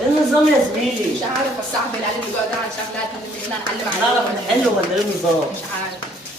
ايه النظام يا زميلي؟ مش عارف بس اعمل عليه دلوقتي انا شكلها كلمة هنا هنعلم عليه. نعرف نحل ولا ايه النظام؟ مش عارف.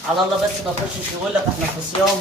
على الله بس ما تخشش يقول لك احنا في صيام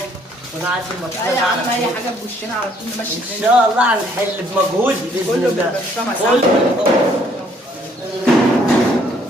ونعدي الماتشات. لا يا عم اي حاجة بوشنا على طول نمشي ان الدنيا. شاء الله هنحل بمجهود باذن كله الله. بالبرشامة كله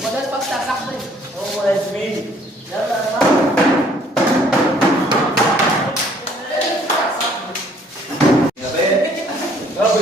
وده الفصل يا صاحبي. هو يا زميلي. يلا يا صاحبي.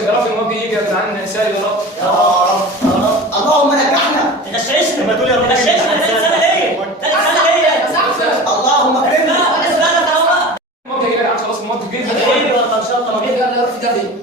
يا رب الموجه يجي يا جدعان سالي يا رب. يا رب يا رب. اللهم نجحنا. تغششنا ما تقول يا رب. تغششنا ثالث سنه ليه؟ ثالث سنه ليه؟ يا صاحبي. اللهم اكرمنا. لا ولا سنه بقى. الموجه يجي يا جدعان خلاص الموجه جه. ايه والله ان شاء الله ما جيت. يلا يا رب ده ايه؟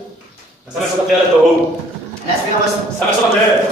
سامع صوتك يا ده هو. انا اسمي بس. سامع صوتك ايه؟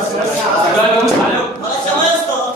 انا ببص عليهم. خلاص يا اسطى.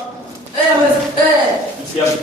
ايه يا مس ايه؟ بس يا ابني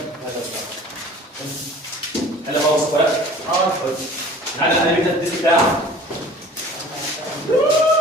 هلا بقى وصف ورقه. تعالى انا جبت الديسك بتاعك.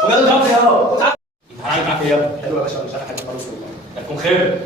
ويلا ضغط يا هو. تعالى معاك يا ابني. حلو يا باشا مش عارف حاجه خالص والله. يكون خير.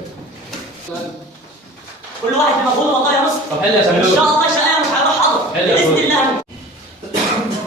كل واحد بمجهوده والله يا مصر. طب حل يا ان شباب. شاء الله شقاية مش هيروح حاضر حلو يا باذن أخوي. الله.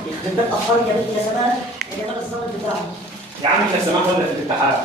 يخرب بيت افكار يا بنت يا زمان يا جمال الظابط بتاعه. يا عم انت سمعت ولا في الامتحان؟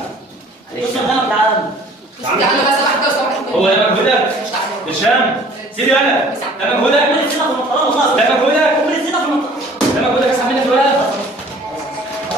بص قدامك يا عم. يا عم بس واحدة وصباح هو ده مجهودك؟ مش عارف. هشام سيدي انا ده مجهودك؟ كمل الزنا في المحترم والله. ده مجهودك؟ كمل الزنا في المحترم. ده مجهودك اسحب مني في الورقه.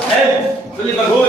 حلو كل المجهود.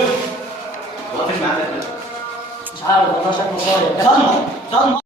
واقف معاك مش عارف والله شكله صاير. ضمن.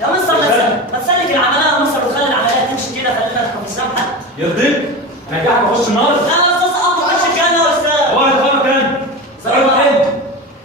يا مستر ما تسلك العمليه يا مستر وخلي العمليه تمشي كده خلينا نحكم في السمحه. يرضيك؟ نجحك اخش النار؟ لا يا استاذ ابو ما تمشي الجنه يا استاذ. هو انا اتخرج كام؟ اتخرج كام؟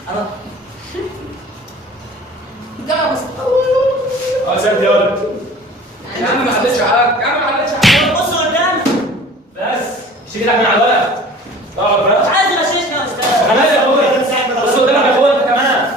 انا ده بس. سيبني يا ولد. يا عم ما حدش حاجة. يا عم ما حدش حاجة. بص قدام. بس شيل ايدك من على الورق. اقعد مش بقى. عايز يغششني يا استاذ. كمان يا اخويا. بص قدامك يا اخويا انت كمان.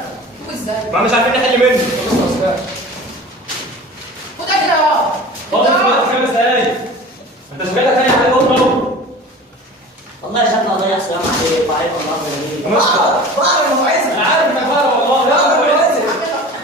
ازاي؟ ما مش عارفين نحل منه. خد كده اهو. خلاص دلوقتي 5 دقايق. انت شغالك تاني على اهو. والله شكله ضيع صيام عليك وعليك الله جميل. بقرا الموعظه. انا عارف انك فاهم والله. يلا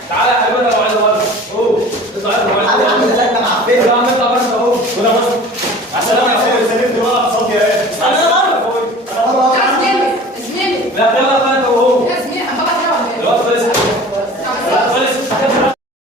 تعالى يا حبيبي لو عايز ورق. اوه اطلع يا ابني. انا عم لك معفن. يلا عم اطلع بره اهو. ولا بص. مع السلامه يا اخويا. سلمني بقى صوتي يا ايه. انا غلط. يا زميلي زميلي. لا يلا فانت وهو. يا زميلي انا بابا كده ولا ايه؟ الوقت خلص. خلص.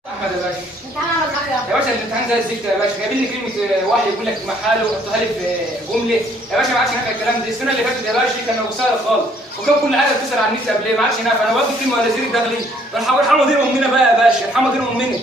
احمد يا باشا انت عامل حاجة. يا باشا الامتحان زي الزفت يا باشا جايبين لي كلمه واحد يقول لك محاله وحطها لي في جمله يا باشا ما عادش نافع الكلام ده السنه اللي فاتت يا باشا كان قصير خالص وكان كل حاجه بتسال عن النت قبل ما عادش نافع انا بقول كلمه وزير الداخليه ارحموا دين امنا بقى يا باشا ارحموا دين امنا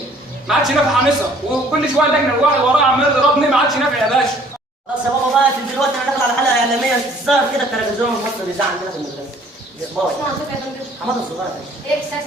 ما عادش نافع حنصه وكل شويه لجنه الواحد وراه عمال يضربني ما عادش نافع يا باشا خلاص يا بابا بقى انت دلوقتي انا داخل على حلقه اعلاميه الظاهر كده التلفزيون المصري بيذاع عندنا في المدرسه. بابا حماده الصغير ده. ايه احساسك؟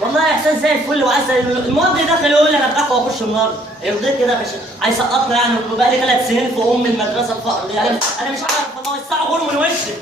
والله احسان زي الفل وعسل. الموظف داخل يقول لي انا بتاع واخش النار يرضيك كده مش هيسقطنا يعني وبقى لي 3 سنين في المدرسه الفقر دي انا مش عارف والله الساعه غور من وشي.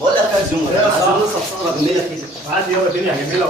بقول لك يا زمر عايزين نوصل صوره جميله كده. عادي يابا الدنيا جميله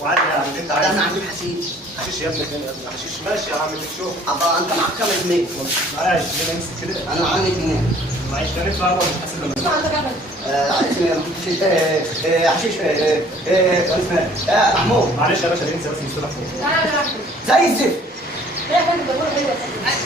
وعادي يعني انت عايز احنا عاملين حشيش. حشيش يا ابني فين يا ابني حشيش ماشي يا عم اللي تشوف عبا انت معاك كام جنيه؟ معايا كده نمسك كده انا عندي جنيه. معيش ده نطلع بره مش حاسس اسمع انت كمل. حشيش اسمه محمود. معلش يا باشا انسى بس مصطلح فوق تعالى يا احمد. زي الزفت. ايه يا فندم بقول حلوه.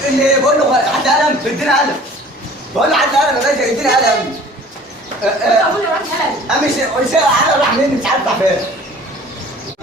اللي بقول له حد قلم اديني قلم. بقول له حد قلم يا باشا اديني قلم. بقول له راجل حلال. مش انا راح مني مش عارف فين.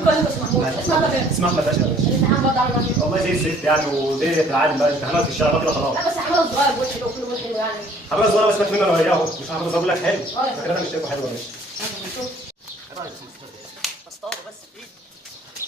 كويس بس محمود اسمع انت فين؟ اسمع احمد باشا يا باشا الامتحان برضه عامل معاك. والله زي الزفت يعني ودي في العالم بقى امتحانات في الشارع كده خلاص لا بس عمله صغير بوش كده وكله بوش حلو يعني. حضرتك صغيره بس سمعت منه انا وياه مش حافظ اقول لك حلو لكن انا مش شايفه حلو يا باشا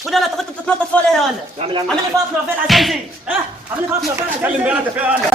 خد انا كنت بتتنطط فوق ليه ولا؟ عامل ايه عامل لي فاطمه فين العزايزي؟ ها؟ عامل لي فاطمه فين العزايزي؟ اتكلم بقى انت فيها انا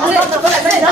عامل لي فاطمه فين العزايزي؟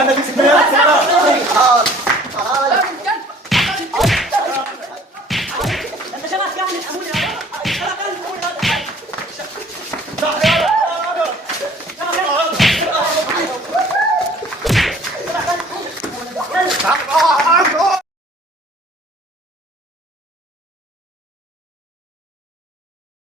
انا تمسك فيها